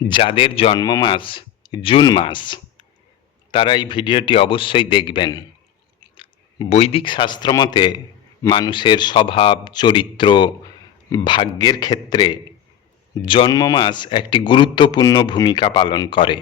যাদের জন্ম মাস জুন মাস তারা এই ভিডিওটি অবশ্যই দেখবেন। বৈদিক শাস্ত্রমতে মানুষের স্বভাব, চরিত্র, ভাগ্যের ক্ষেত্রে জন্ম মাস একটি গুরুত্বপূর্ণ ভূমিকা পালন করে।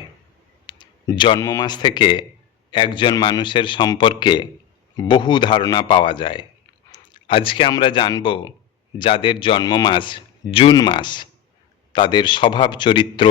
জন্ম মাস থেকে একজন মানুষের সম্পর্কে বহু ধারণা পাওয়া যায়। আজকে আমরা জানব যাদের জন্ম মাস জুন মাস তাদের স্বভাব, চরিত্র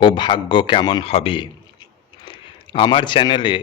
ও ভাগ্য কেমন হবে। আমার চ্যানেলে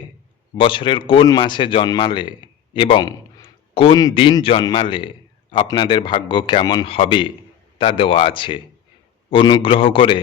বছরের কোন মাসে জন্মালে এবং কোন দিন জন্মালে আপনাদের ভাগ্য কেমন হবে তা দেওয়া আছে। অনুগ্রহ করে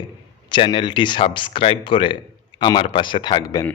চ্যানেলটি সাবস্ক্রাইব করে আমার পাশে থাকবেন।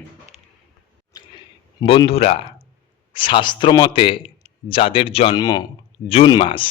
বন্ধুরা, শাস্ত্রমতে যাদের জন্ম জুন মাস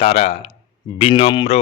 তারা বিনম্র,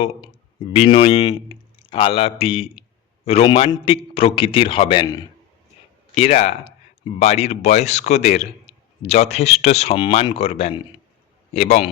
বিনয়ী, আলাপী, রোমান্টিক প্রকৃতির হবেন। এরা বাড়ির বয়স্কদের যথেষ্ট সম্মান করবেন এবং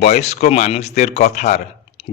বয়স্ক মানুষদের কথার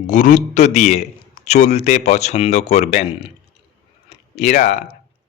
গুরুত্ব দিয়ে চলতে পছন্দ করবেন। এরা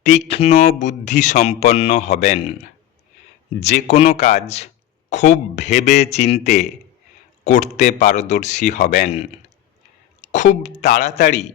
তীক্ষ্ণ বুদ্ধিসম্পন্ন হবেন। যে কোনো কাজ খুব ভেবে চিন্তে করতে পারদর্শী হবেন। খুব তাড়াতাড়ি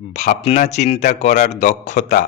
ভাবনা চিন্তা করার দক্ষতা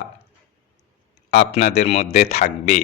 আপনাদের মধ্যে থাকবে।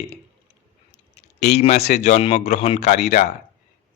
এই মাসে জন্মগ্রহণকারীরা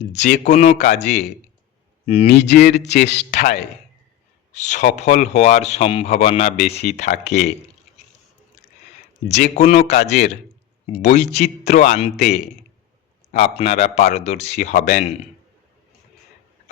যে কোনো কাজে নিজের চেষ্টায় সফল হওয়ার সম্ভাবনা বেশি থাকে। যে কোনো কাজের বৈচিত্র্য আনতে আপনারা পারদর্শী হবেন।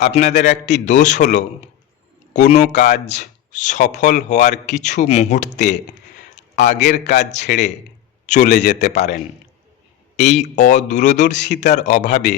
আপনাদের একটি দোষ হলো কোনো কাজ সফল হওয়ার কিছু মুহূর্তে আগের কাজ ছেড়ে চলে যেতে পারেন। এই অদূরদর্শিতার অভাবে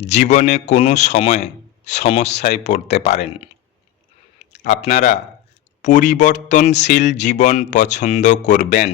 জীবনে কোনো সময় সমস্যায় পড়তে পারেন। আপনারা পরিবর্তনশীল জীবন পছন্দ করবেন।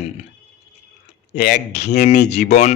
একঘেয়েমি জীবন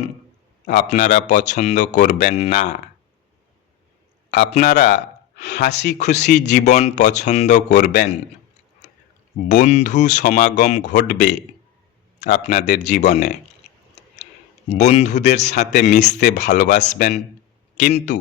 আপনারা পছন্দ করবেন না। আপনারা হাসি খুশি জীবন পছন্দ করবেন। বন্ধু সমাগম ঘটবে আপনাদের জীবনে। বন্ধুদের সাথে মিশতে ভালোবাসবেন, কিন্তু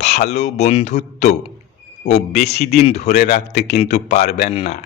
ভালো বন্ধুত্ব ও বেশি দিন ধরে রাখতে কিন্তু পারবেন না।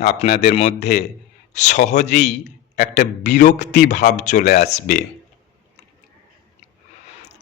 আপনাদের মধ্যে সহজেই একটা বিরক্তি ভাব চলে আসবে।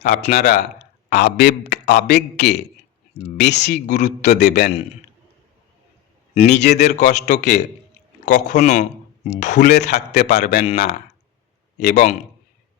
আপনারা আবেগকে বেশি গুরুত্ব দেবেন। নিজেদের কষ্টকে কখনো ভুলে থাকতে পারবেন না এবং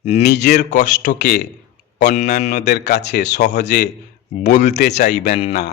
নিজের কষ্টকে অন্যান্যদের কাছে সহজে বলতে চাইবেন না।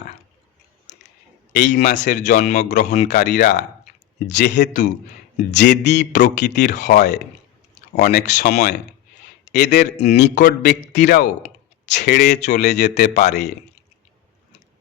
এই মাসের জন্মগ্রহণকারীরা যেহেতু জেদি প্রকৃতির হয়, অনেক সময় এদের নিকট ব্যক্তিরাও ছেড়ে চলে যেতে পারে।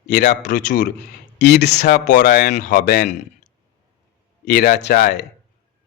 এরা প্রচুর ঈর্ষাপরায়ণ হবেন। এরা চায়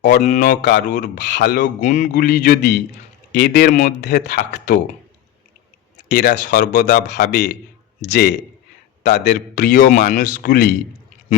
অন্য কারুর ভালো গুণগুলি যদি এদের মধ্যে থাকতো। এরা সর্বদা ভাবে যে তাদের প্রিয় মানুষগুলি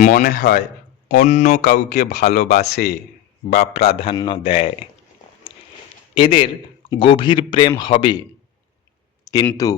মনে হয় অন্য কাউকে ভালোবাসে বা প্রাধান্য দেয়। এদের গভীর প্রেম হবে, কিন্তু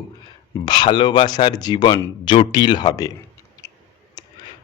ভালোবাসার জীবন জটিল হবে।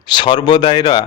সর্বদা এরা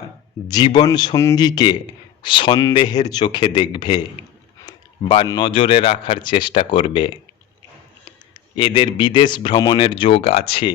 জীবনসঙ্গীকে সন্দেহের চোখে দেখবে বা নজরে রাখার চেষ্টা করবে। এদের বিদেশ ভ্রমণের যোগ আছে।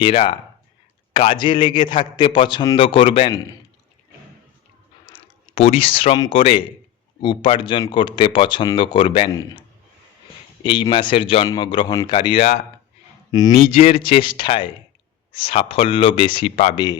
এরা কাজে লেগে থাকতে পছন্দ করবেন। পরিশ্রম করে উপার্জন করতে পছন্দ করবেন। এই মাসের জন্মগ্রহণকারীরা নিজের চেষ্টায় সাফল্য বেশি পাবে।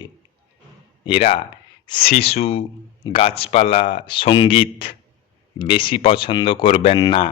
এরা শিশু, গাছপালা, সঙ্গীত বেশি পছন্দ করবেন না।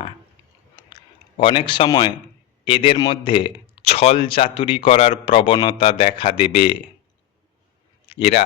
অনেক সময় এদের মধ্যে ছল চাতুরি করার প্রবণতা দেখা দেবে। এরা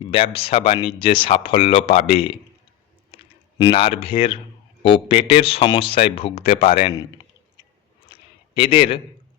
ব্যবসা বাণিজ্যে সাফল্য পাবে। নার্ভের ও পেটের সমস্যায় ভুগতে পারেন। এদের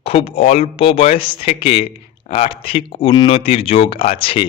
খুব অল্প বয়স থেকে আর্থিক উন্নতির যোগ আছে।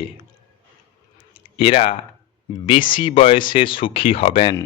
এরা বেশি বয়সে সুখী হবেন।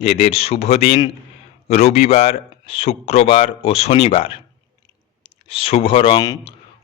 এদের শুভ দিন রবিবার, শুক্রবার ও শনিবার। শুভ রং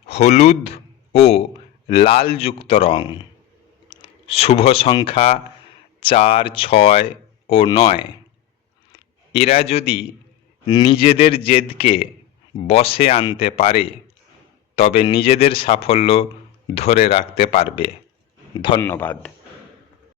হলুদ ও লালযুক্ত রং। শুভ সংখ্যা 4, 6 ও 9। এরা যদি নিজেদের জেদকে বশে আনতে পারে তবে নিজেদের সাফল্য ধরে রাখতে পারবে। ধন্যবাদ।